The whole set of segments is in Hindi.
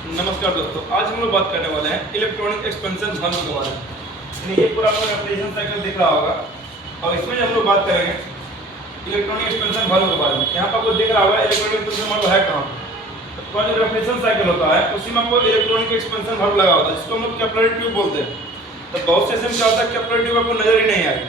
नमस्कार दोस्तों, आज हम लोग बात करने वाले हैं इलेक्ट्रॉनिक एक्सपेंशन वाल्व के बारे में। यानी ये पूरा आपको एप्लीकेशन साइकिल दिख रहा होगा और इसमें हम लोग बात करेंगे इलेक्ट्रॉनिक एक्सपेंशन वाल्व के बारे में। यहाँ पर आपको दिख रहा होगा इलेक्ट्रॉनिक एक्सपेंशन वाल्व है कहाँ पे। तो जो एप्लीकेशन साइकिल होता है उसी में आपको इलेक्ट्रॉनिक एक्सपेंशन वाल्व लगा होता है, जिसको हम लोग कैपिलरी ट्यूब बोलते हैं। तो बहुत से ऐसे क्या होता है कैपिलरी ट्यूब आपको नजर ही नहीं आएगी,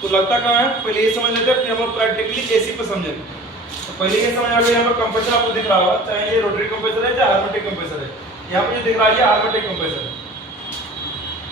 तो लगता कहाँ है पहले ये समझ लेते हैं, फिर हम लोग प्रैक्टिकली एसी पे समझेंगे। तो पहले ये समझ आ गया, यहाँ पर कंप्रेसर आपको दिख रहा होगा, चाहे ये रोटरी कंप्रेसर है चाहे हार्मोनिक कंप्रेसर है। यहाँ पे जो दिख रहा है ये हार्मोनिक कंप्रेसर,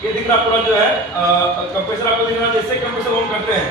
ये दिख रहा पूरा जो है कंप्रेसर आपको दिख रहा है। जैसे कंप्रेसर ऑन करते हैं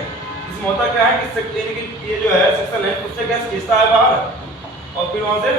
इसमें होता क्या है कि यानी कि ये जो है सेक्शन है उससे गैस खींचता है बाहर और फिर वहां से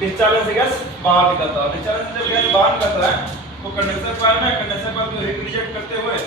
डिस्चार्ज से गैस बाहर निकलता है। डिस्चार्ज से जब गैस बाहर निकलता है तो कंडेंसर कॉइल में, कंडेंसर कॉइल को हीट रिजेक्ट करते हुए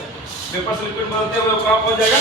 वेपर से लिक्विड बदलते हुए कहां पहुंच जाएगा,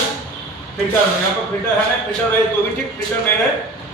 फिल्टर में। यहाँ पर फिल्टर है ना, फिल्टर रहे तो भी ठीक, फिल्टर नहीं रहे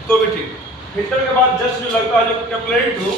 तो भी ठीक। फिल्टर के बाद जस्ट जो लगता है जो कैपिलरी ट्यूब,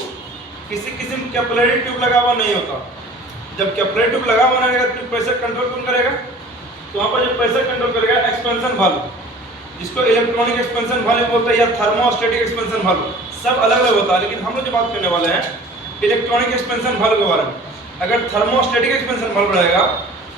किसी किस्म कैपिलरी ट्यूब लगा हुआ नहीं होता। जब कैपिलरी ट्यूब लगा हुआ रहेगा तो प्रेशर कंट्रोल कौन करेगा, तो वहां पर जो प्रेशर कंट्रोल करेगा एक्सपेंशन वाल्व, जिसको इलेक्ट्रॉनिक एक्सपेंशन वाल्व बोलते हैं या थर्मोस्टेटिक एक्सपेंशन वाल्व। सब अलग अलग होता है, लेकिन हम लोग जो बात करने वाले हैं इलेक्ट्रॉनिक एक्सपेंशन वाल्व के बारे में। अगर थर्मोस्टेटिक एक्सपेंशन वाल्व रहेगा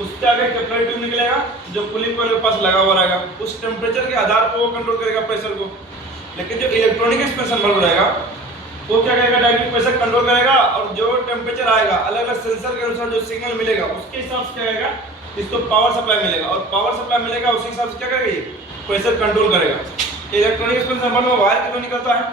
उसके आगे कैपिलरी ट्यूब निकलेगा जो कूलिंग कॉइल के पास लगा हुआ रहेगा, उस टेम्परेचर के आधार पर वो कंट्रोल करेगा प्रेशर को। लेकिन जो इलेक्ट्रॉनिक एक्सपेंशन वाल्व रहेगा वो क्या करेगा, डायरेक्टली प्रेशर कंट्रोल करेगा और जो टेम्परेचर आएगा अलग अलग सेंसर के अनुसार जो सिग्नल मिलेगा उसके हिसाब से क्या करेगा, इसको पावर सप्लाई मिलेगा और पावर सप्लाई मिलेगा उसी हिसाब से क्या करेगा ये प्रेशर कंट्रोल करेगा। इलेक्ट्रॉनिक एक्सपेंशन वाल्व में वायर कितना निकलता है,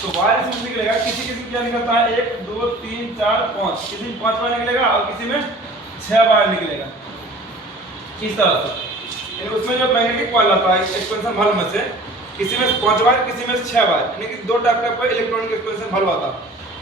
तो वायर इसमें निकलेगा किसी किसी क्या निकलता है 1 2 3 4 5, किसी में 5 वायर निकलेगा और किसी में 6 वायर निकलेगा। किस तरह से, यानी उसमें जो मैग्नेटिक कॉइल आता है एक्सपेंशन वाल्व में से किसी में 5 वायर किसी में 6 वायर, यानी कि दो टाइप का इलेक्ट्रॉनिक एक्सपेंशन वाल्व आता है।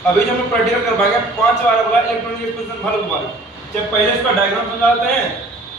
अभी जब हम प्रैक्टिकल कर पाएंगे 5 वायर वाला इलेक्ट्रॉनिक एक्सपेंशन वाल्व के बारे में। जब पहले इसका डायग्राम समझाते हैं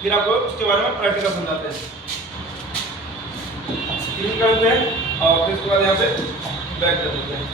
फिर आपको उसके बारे में प्रैक्टिकल समझाते हैं। स्क्रीन करते हैं और फिर उसके बाद यहाँ पे बैक कर देते हैं।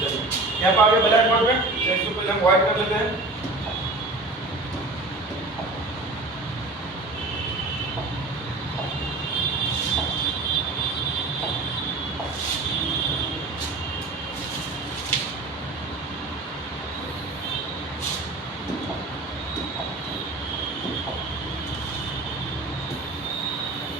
चलिए यहाँ पर आगे ब्लैक बोर्ड में इसको पहले हम व्हाइट कर लेते हैं।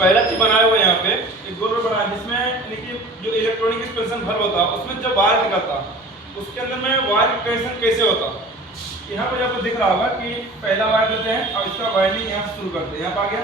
पहला चीज बनाया हुआ है यहाँ पे एक गोल बनाया जिसमें देखिए जो इलेक्ट्रॉनिक एक्सपेंशन वाल्व होता है उसमें जब वायर निकलता उसके अंदर में वायर कनेक्शन कैसे होता। यहाँ पे आपको दिख रहा होगा कि पहला वायर लेते हैं और इसका वायरिंग यहाँ से शुरू करते हैं, यहाँ पे आ गया।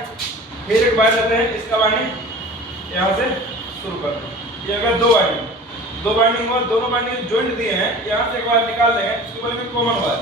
फिर एक वायर लेते हैं, इसका वायरिंग यहाँ से शुरू करते हैं। ये अगर दो वायरिंग हुआ, दोनों वायरिंग ज्वाइंट दिए हैं, यहाँ से एक वायर निकाल देंगे उसको बोलेंगे कॉमन वायर।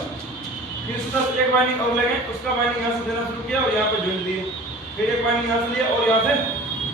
फिर उसके साथ एक वायरिंग और लेंगे, उसका वायरिंग यहाँ से देना शुरू किया और यहाँ पे ज्वाइंट दिए। फिर एक वायरिंग यहाँ से लिया और यहाँ से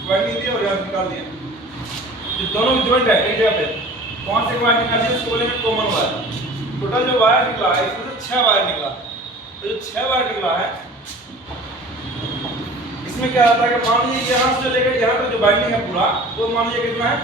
वायरिंग दी और यहाँ से निकाल दिया। जो दोनों ज्वाइंट है एक जगह पे, वहाँ से एक वायर निकाल दिया, उसको बोलेंगे कॉमन वायर। टोटल जो वायर निकला है इसमें से 6 वायर निकला। तो जो 6 वायर निकला है इसमें क्या आता है कि मान लीजिए यहाँ से लेकर यहाँ तक जो बाइंडिंग है पूरा वो मान लीजिए कितना है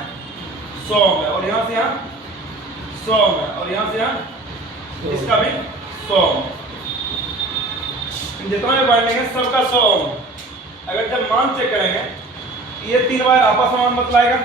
100 में, और यहाँ से यहाँ 100 में, और यहाँ से यहाँ इसका भी 100 में। जितना भी बाइंडिंग है सबका 100 में। अगर जब मान चेक करेंगे ये 3 वायर आपस में मान बतलाएगा,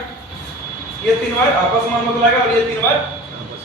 ये 3 वायर आपस में मान बतलाएगा और ये 3 वायर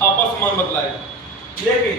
आपस में मान बतलाएगा। लेकिन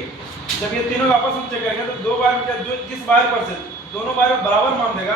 जब ये तीनों आपस में चेक करेंगे तो दो वायर में जो जिस वायर पर से दोनों वायर बराबर मान देगा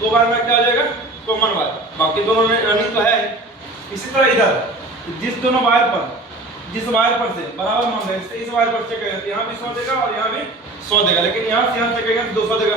दो वायर में क्या आ जाएगा कॉमन वायर, बाकी दोनों में रनिंग तो है। इसी तरह इधर जिस दोनों वायर पर जिस वायर पर से बराबर मान देगा, इस वायर पर चेक करेंगे तो यहाँ भी 100 देगा और यहाँ भी 100 देगा, लेकिन यहाँ से यहाँ चेक करेंगे तो 200 देगा।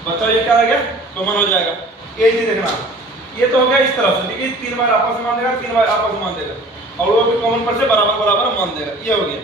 बच्चा ये क्या आ गया कॉमन हो जाएगा। ये चीज देखना, ये तो हो गया इस तरह से, देखिए 3 बार आपस में मान देगा, 3 बार आपस में मान देगा और वो भी कॉमन पर से बराबर बराबर मान देगा। ये हो गया।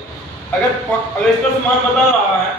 अगर इस तरह से मान बता रहा है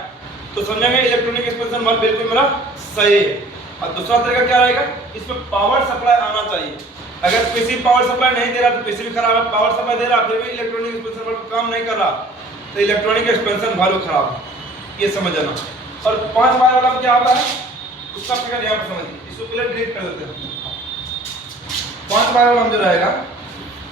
तो समझेंगे इलेक्ट्रॉनिक एक्सपेंशन वाल्व बिल्कुल मेरा सही है। और दूसरा तरीका क्या रहेगा, इसमें पावर सप्लाई आना चाहिए। अगर पीसी पावर सप्लाई नहीं दे रहा तो पीसी भी खराब है, पावर सप्लाई दे रहा फिर भी इलेक्ट्रॉनिक एक्सपेंशन वाल्व काम नहीं कर रहा तो इलेक्ट्रॉनिक एक्सपेंशन वाल्व खराब है, ये समझ जाना। और 5 वायर वाला क्या होता है उसका फिगर यहाँ पर समझिए, इसको पहले डिलीट कर देते हैं। 5 वायर वाला जो रहेगा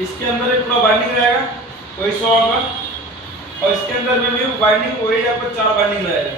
इसके अंदर एक पूरा बाइंडिंग रहेगा, वही 100 ओम का और इसके अंदर में भी वाइंडिंग वही यहाँ पर 4 वाइंडिंग रहेगा।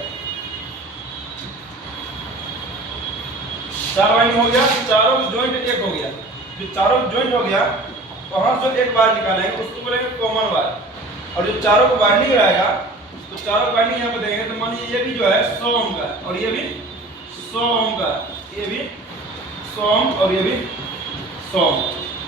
4 वाइंडिंग हो गया, चारों ज्वाइंट एक हो गया। जो चारों ज्वाइंट हो गया वहां से एक वायर निकालेंगे उसको बोलेंगे कॉमन वायर। और जो चारों को वाइंडिंग रहेगा तो चारों वाइंडिंग यहाँ पे देंगे। तो मान लीजिए ये भी जो है 100 ओम का है और ये भी 100 ओम का, ये भी 100 ओम और ये भी 100 ओम।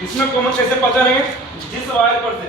इसमें कॉमन कैसे पहचानेंगे? जिस वायर पर से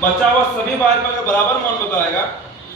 बचा हुआ सभी वायर का बराबर मान बताएगा,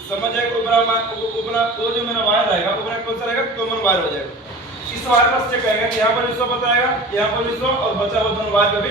समझ जाएगा वो जो मेरा वायर रहेगा वो कौन सा रहेगा? कॉमन वायर हो जाएगा। इस वायर पर चेक करेंगे कि यहाँ पर भी 100 बताएगा, यहाँ पर भी 100 और बचा हुआ दोनों वायर का भी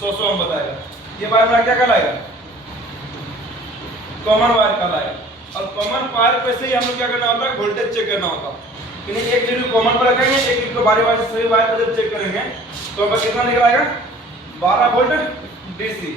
100 ओम बताएगा। ये वायर मेरा क्या कहलाएगा? कॉमन वायर कहलाएगा। और कॉमन वायर पे से ही हम लोग क्या करना होता है? वोल्टेज चेक करना होता है। यानी एक लीड कॉमन पर रखेंगे, एक लीड को बारी बारी से सभी वायर पर जब चेक करेंगे तो हमें कितना निकल आएगा? 12 वोल्ट डीसी।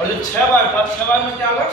और जो 6 वायर था, 6 वायर में क्या होगा?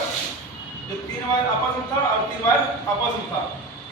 जो 3 वायर आपस में था और 3 वायर आपस में था,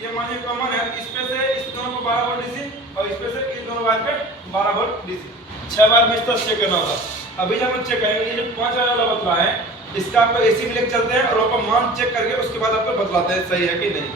ये मानिए कॉमन है। इस पे से इस दोनों को 12 वोल्ट डीसी और इस पे से इस दोनों वायर पे 12 वोल्ट डीसी। 6 वायर में इस तरह चेक करना होगा। अभी जब हम चेक करेंगे ये जो 5 वायर वाला बतला है इसका आपको एसी में लेके चलते हैं और आपको मान चेक करके उसके बाद आपको बतलाते हैं सही है कि नहीं।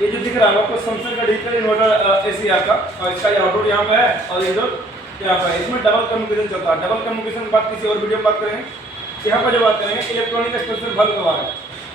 ये जो दिख रहा है आपको सैमसंग का डिजिटल इन्वर्टर एसी का, और इसका आउटपुट यहाँ पे है और इधर यहाँ पे है। इसमें डबल कम्युनिकेशन चलता है। डबल कम्युनिकेशन की बात किसी और वीडियो में बात करेंगे। यहाँ पर जो बात करेंगे इलेक्ट्रॉनिक एक्सपेंशन बल्ब का है।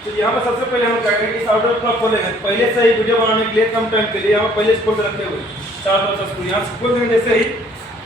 तो यहाँ पर सबसे पहले हम क्या करेंगे, इस आउटडोर प्लग खोलेंगे। पहले से ही वीडियो बनाने के लिए कम टाइम के लिए यहाँ पहले से खोल रखे हुए 4 स्क्रू यहाँ से खोल देंगे।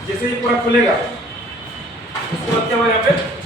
जैसे ही पूरा खुलेगा उसके बाद क्या होगा, यहाँ पे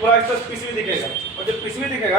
पूरा इस तरह पीसीबी दिखेगा। और जब पीसीबी दिखेगा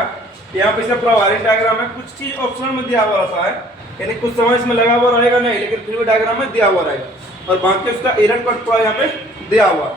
यहाँ पे पूरा वायरिंग डायग्राम है। कुछ चीज ऑप्शनल में दिया हुआ रहता है, यानी कुछ समय इसमें लगा हुआ रहेगा नहीं, लेकिन फिर भी डायग्राम में दिया हुआ रहेगा। और बाकी उसका एरर कोड पूरा यहाँ पे दिया हुआ।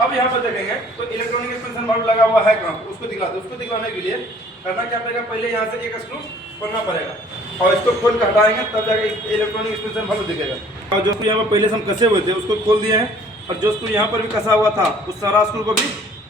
अब यहाँ पर देखेंगे तो इलेक्ट्रॉनिक एक्सपेंशन बल्ब लगा हुआ है कहाँ? उसको दिखलाते। उसको दिखलाने के लिए करना क्या पड़ेगा? पहले यहाँ से एक स्क्रू खोलना पड़ेगा और इसको खोल कर हटाएंगे तब जाकर इलेक्ट्रॉनिक एक्सपेंशन बल्ब दिखेगा। और जो स्क्रू यहाँ पर पहले से हम कसे हुए थे उसको खोल दिए हैं और जो स्क्रू यहाँ पर भी कसा हुआ था उस सारा स्क्रू को भी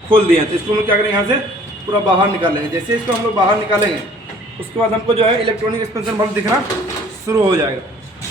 खोल दिए हैं। तो इसको हम क्या करेंगे, यहाँ से पूरा बाहर निकालेंगे। जैसे इसको हम लोग बाहर निकालेंगे उसके बाद हमको जो है इलेक्ट्रॉनिक एक्सपेंशन बल्ब दिखना शुरू हो जाएगा।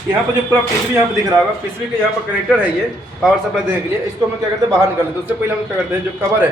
यहाँ पर जो पूरा पीसीबी यहाँ पर दिख रहा होगा, पीसीबी के यहाँ पर कनेक्टर है ये पावर सप्लाई देने के लिए। इसको हम क्या करते हैं, बाहर निकाल लेते हैं। उससे पहले हम क्या करते हैं, जो कवर है,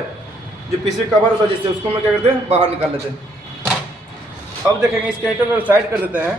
जो पीसीबी कवर होता है जिससे, उसको हम क्या करते हैं, बाहर निकाल लेते हैं। अब देखेंगे इस कनेक्टर को साइड कर देते हैं